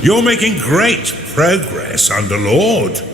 You're making great progress, Underlord.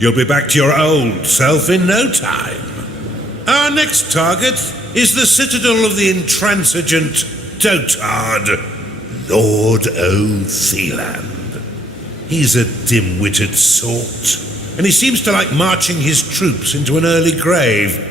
You'll be back to your old self in no time. Our next target is the citadel of the intransigent dotard, Lord O'Theland. He's a dim-witted sort, and he seems to like marching his troops into an early grave.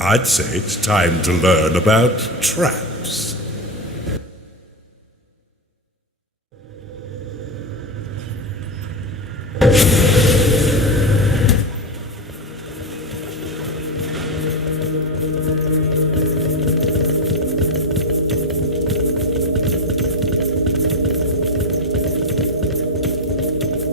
I'd say it's time to learn about traps.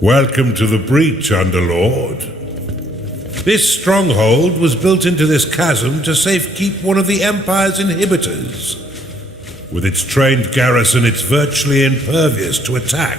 Welcome to the breach, Underlord. This stronghold was built into this chasm to safekeep one of the Empire's inhibitors. With its trained garrison, it's virtually impervious to attack.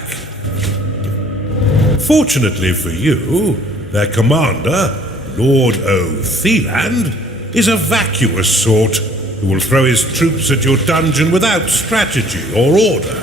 Fortunately for you, their commander, Lord O'Theland, is a vacuous sort who will throw his troops at your dungeon without strategy or order.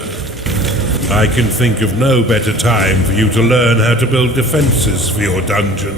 I can think of no better time for you to learn how to build defenses for your dungeon.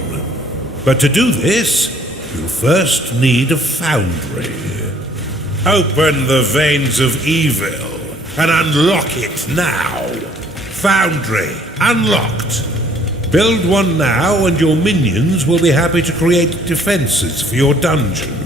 But to do this, you'll first need a foundry. Open the veins of evil and unlock it now. Foundry unlocked. Build one now and your minions will be happy to create defenses for your dungeon.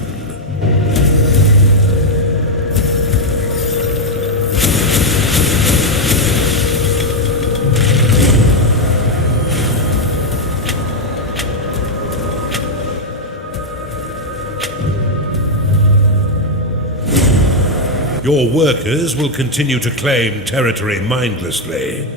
Your workers will continue to claim territory mindlessly.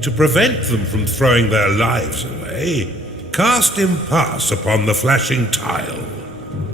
To prevent them from throwing their lives away, cast Impasse upon the flashing tile.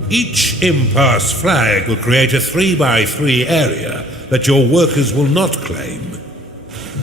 Each Impasse flag will create a 3x3 area that your workers will not claim.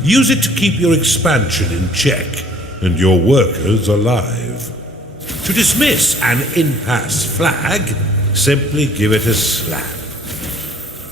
Use it to keep your expansion in check and your workers alive. To dismiss an Impasse flag, simply give it a slap.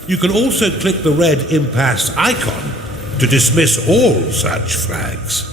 You can also click the red Impasse icon to dismiss all such flags.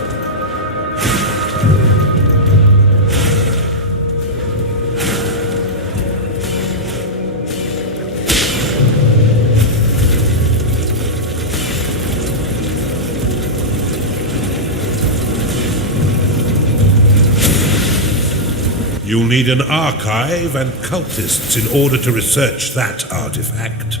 You'll need an archive and cultists in order to research that artifact.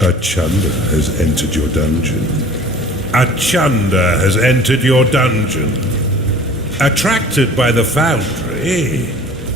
A Chunder has entered your dungeon. A Chunder has entered your dungeon. Attracted by the foundry,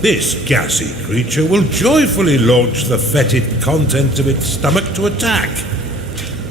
this gassy creature will joyfully launch the fetid contents of its stomach to attack.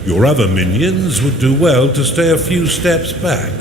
Your other minions would do well to stay a few steps back.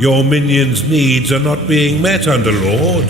Your minions' needs are not being met, Underlord.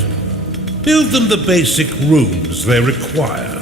Build them the basic rooms they require.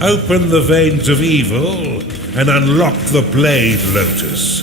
Open the veins of evil and unlock the Blade Lotus.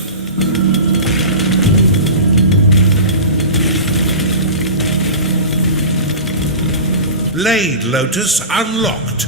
Blade Lotus unlocked.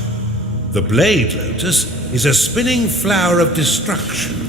The Blade Lotus is a spinning flower of destruction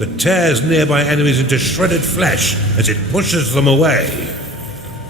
that tears nearby enemies into shredded flesh as it pushes them away.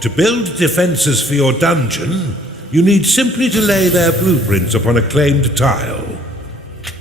To build defenses for your dungeon, you need simply to lay their blueprints upon a claimed tile.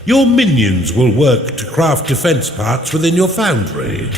Your minions will work to craft defense parts within your foundry,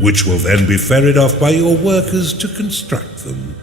which will then be ferried off by your workers to construct them.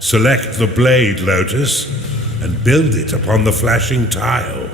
Select the Blade Lotus and build it upon the flashing tile.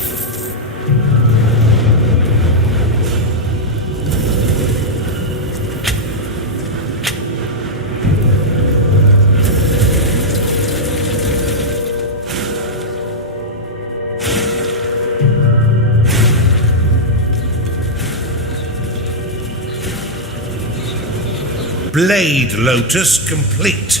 Blade Lotus complete.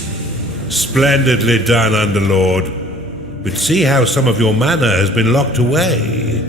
Splendidly done, Underlord. But see how some of your mana has been locked away.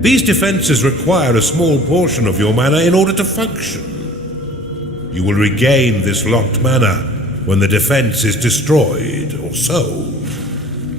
These defenses require a small portion of your mana in order to function. You will regain this locked mana when the defense is destroyed or sold.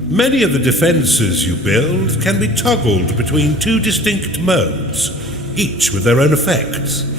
Many of the defenses you build can be toggled between two distinct modes, each with their own effects.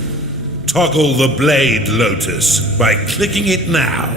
Toggle the Blade Lotus by clicking it now.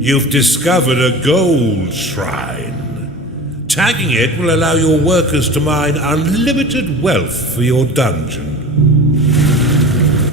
You've discovered a gold shrine. Tagging it will allow your workers to mine unlimited wealth for your dungeon.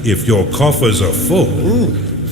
If your coffers are full,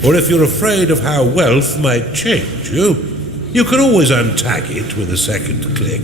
or if you're afraid of how wealth might change you, you can always untag it with a second click.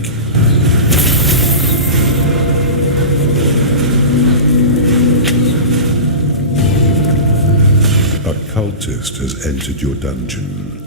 A cultist has entered your dungeon.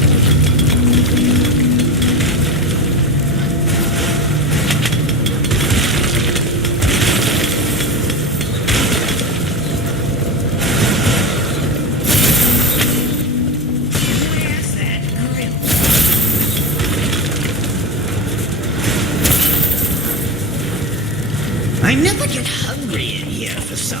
I never get hungry in here for some.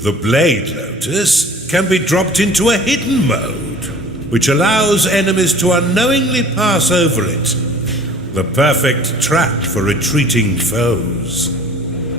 The Blade Lotus can be dropped into a hidden mode, which allows enemies to unknowingly pass over it. The perfect trap for retreating foes.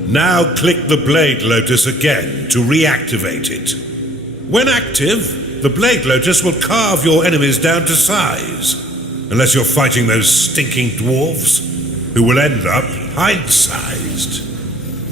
Now click the Blade Lotus again to reactivate it. When active, the Blade Lotus will carve your enemies down to size, unless you're fighting those stinking dwarves, who will end up pint-sized.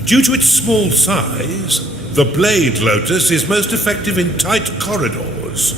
Due to its small size, the Blade Lotus is most effective in tight corridors.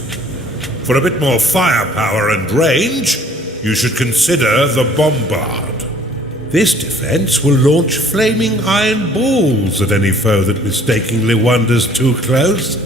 For a bit more firepower and range, you should consider the Bombard. This defense will launch flaming iron balls at any foe that mistakenly wanders too close,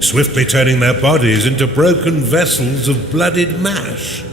swiftly turning their bodies into broken vessels of blooded mash.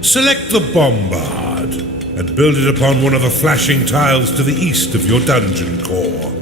Select the Bombard and build it upon one of the flashing tiles to the east of your dungeon core.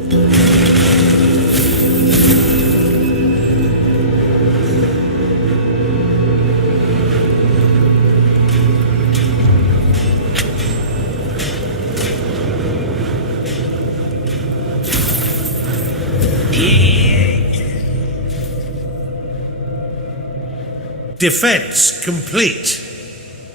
Defense complete.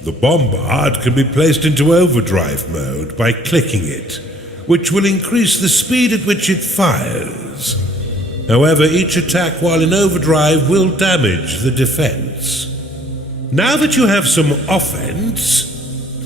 The Bombard can be placed into overdrive mode by clicking it, which will increase the speed at which it fires. However, each attack while in overdrive will damage the defense. Now that you have some offense,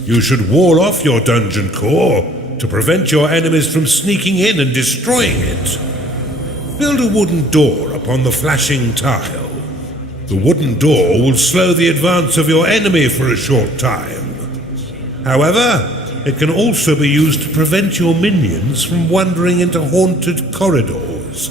you should wall off your dungeon core to prevent your enemies from sneaking in and destroying it. Build a wooden door upon the flashing tile. The wooden door will slow the advance of your enemy for a short time. However, it can also be used to prevent your minions from wandering into haunted corridors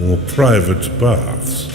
or private baths.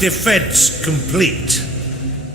Defense complete.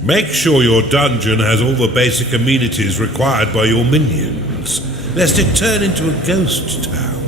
Make sure your dungeon has all the basic amenities required by your minions, lest it turn into a ghost town.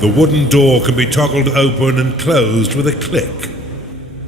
The wooden door can be toggled open and closed with a click.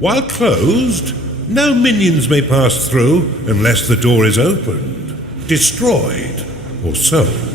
While closed, no minions may pass through unless the door is opened, destroyed, or sold.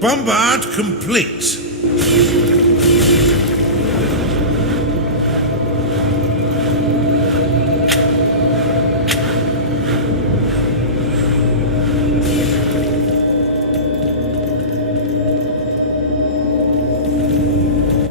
Bombard complete.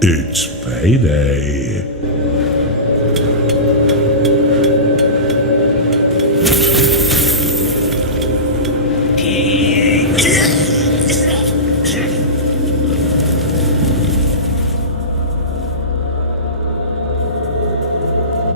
It's payday.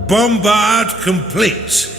Bombard complete.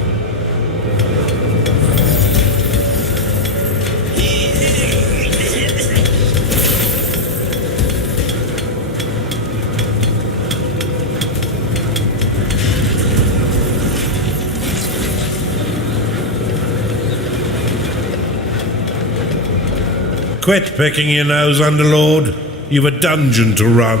Quit picking your nose, Underlord. You've a dungeon to run.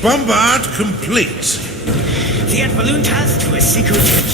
Bombard complete.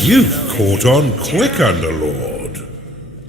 You've caught on quick, Underlord.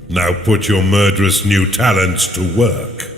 Now put your murderous new talents to work.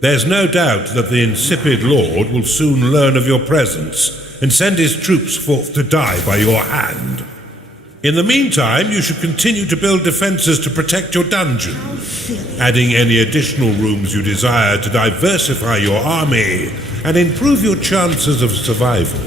There's no doubt that the insipid Lord will soon learn of your presence and send his troops forth to die by your hand. In the meantime, you should continue to build defenses to protect your dungeon, adding any additional rooms you desire to diversify your army and improve your chances of survival.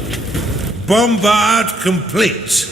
Bombard complete.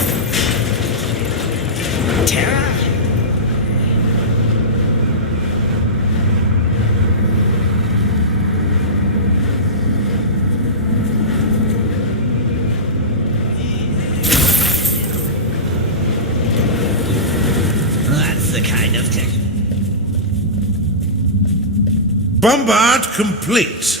Bombard complete.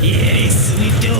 Yes, we do.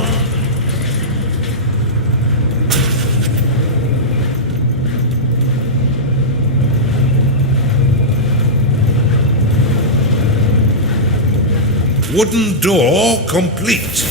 Wooden door complete.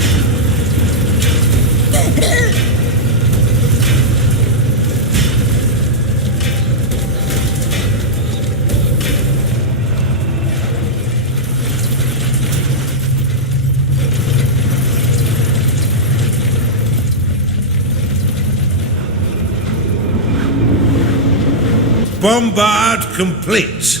Bombard complete.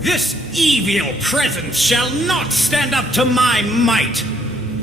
This evil presence shall not stand up to my might.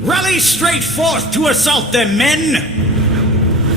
Rally straight forth to assault them, men!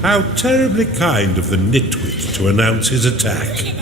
How terribly kind of the nitwit to announce his attack.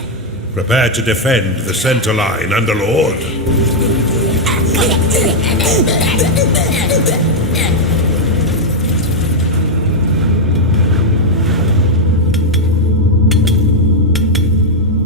Prepare to defend the center line, Underlord.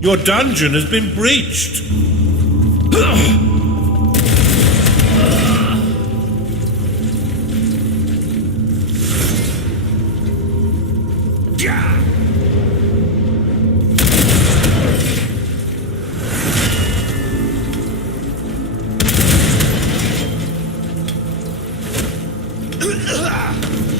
Your dungeon has been breached.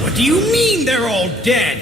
What do you mean they're all dead?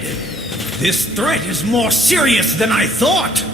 This threat is more serious than I thought.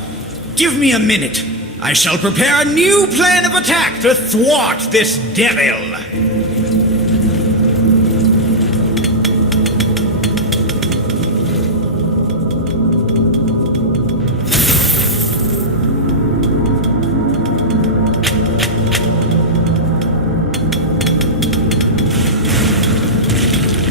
Give me a minute. I shall prepare a new plan of attack to thwart this devil.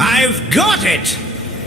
I've got it!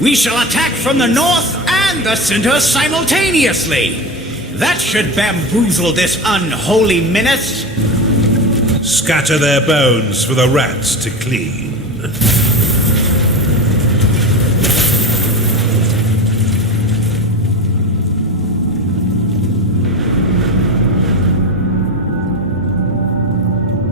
We shall attack from the north and the center simultaneously. That should bamboozle this unholy menace. Scatter their bones for the rats to clean.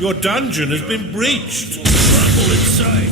Your dungeon has been breached. Trouble inside.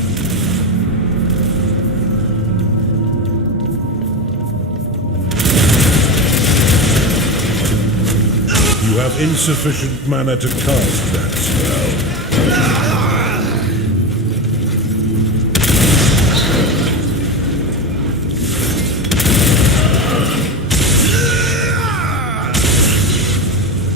You have insufficient mana to cast that spell.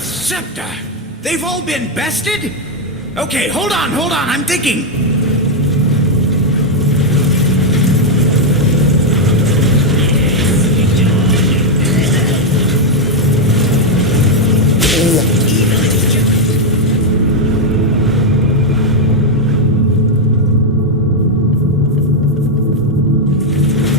Scepter! They've all been bested? Okay, hold on, I'm thinking.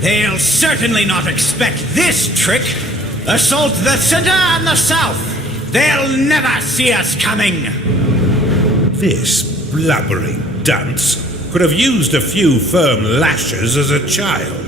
They'll certainly not expect this trick. Assault the center and the south. They'll never see us coming. This blubbering dunce could have used a few firm lashes as a child.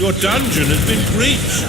Your dungeon has been breached.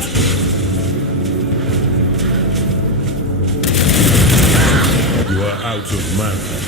You are out of mana.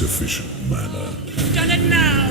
Insufficient mana. Done it now!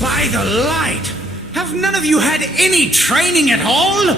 By the light! Have none of you had any training at all?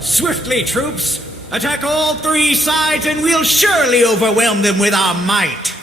Swiftly, troops! Attack all three sides and we'll surely overwhelm them with our might.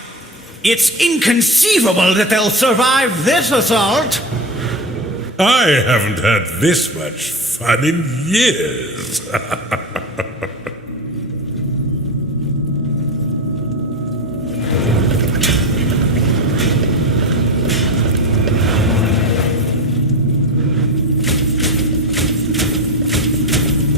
It's inconceivable that they'll survive this assault. I haven't had this much fun in years.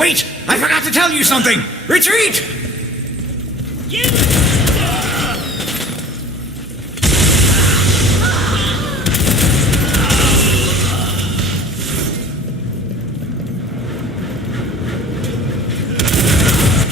Wait! I forgot to tell you something! Retreat! You.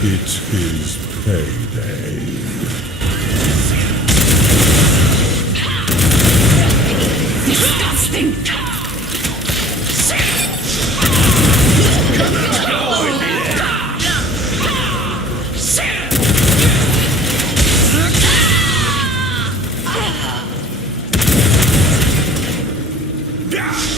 It is payday. Disgusting.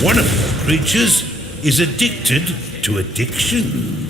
One of your creatures is addicted to addiction.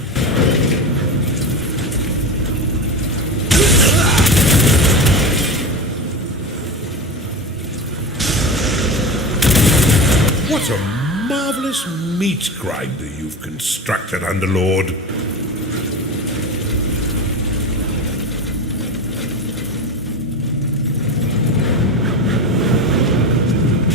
What a marvelous meat grinder you've constructed, Underlord.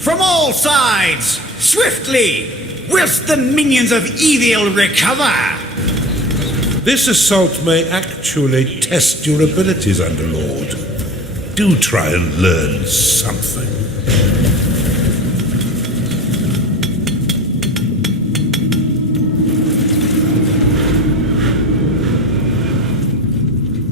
From all sides, swiftly, whilst the minions of evil recover. This assault may actually test your abilities, Underlord. Do try and learn something.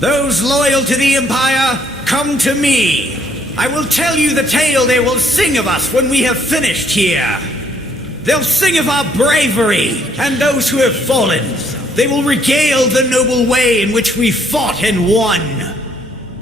Those loyal to the Empire, come to me. I will tell you the tale they will sing of us when we have finished here. They'll sing of our bravery and those who have fallen. They will regale the noble way in which we fought and won.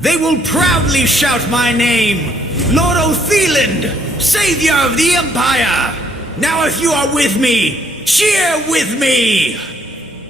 They will proudly shout my name, Lord Otheland, Savior of the Empire. Now if you are with me, cheer with me.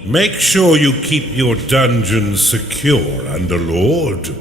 Make sure you keep your dungeon secure, Underlord.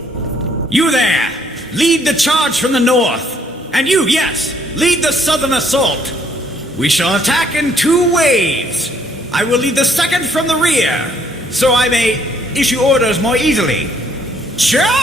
You there, lead the charge from the north. And you, yes, lead the southern assault. We shall attack in two waves. I will lead the second from the rear, so I may issue orders more easily. Charge!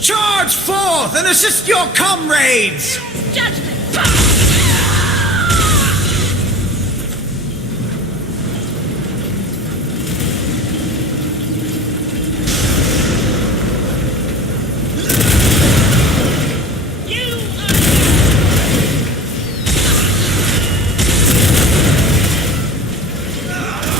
Charge forth and assist your comrades! Judgment.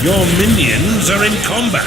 Your minions are in combat.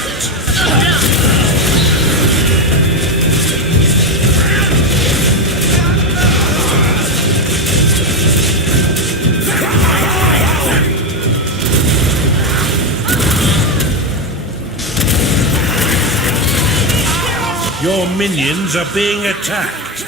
Your minions are being attacked.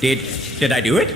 Did I do it?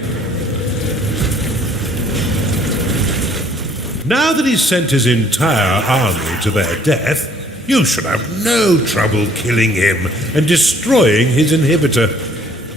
Now that he's sent his entire army to their death, you should have no trouble killing him and destroying his inhibitor.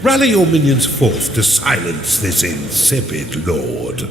Rally your minions forth to silence this insipid lord.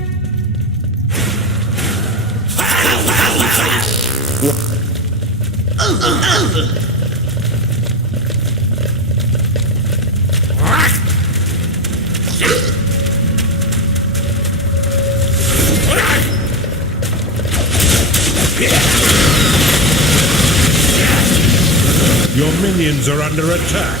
Your minions are under attack.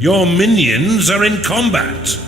Your minions are in combat.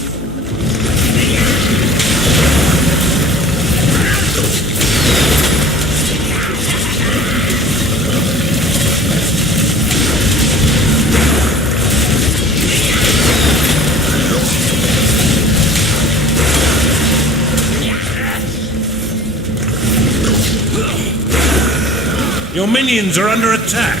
Your minions are under attack.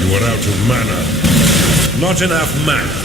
You are out of mana. Not enough mana.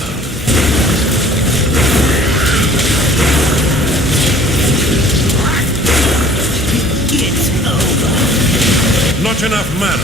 Not enough mana.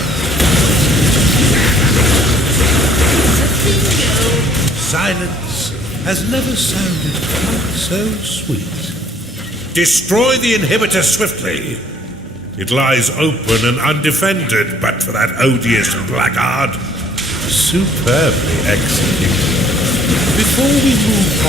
Silence has never sounded quite so sweet. Destroy the inhibitor swiftly. It lies open and undefended, but for that odious blackguard. Superbly executed. Before we move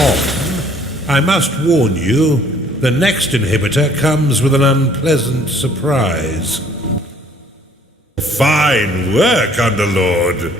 on, I must warn you, the next inhibitor comes with an unpleasant surprise. Fine work, Underlord.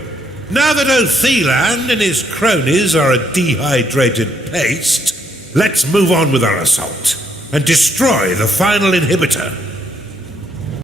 Now that Otheland and his cronies are a dehydrated paste, let's move on with our assault and destroy the final inhibitor.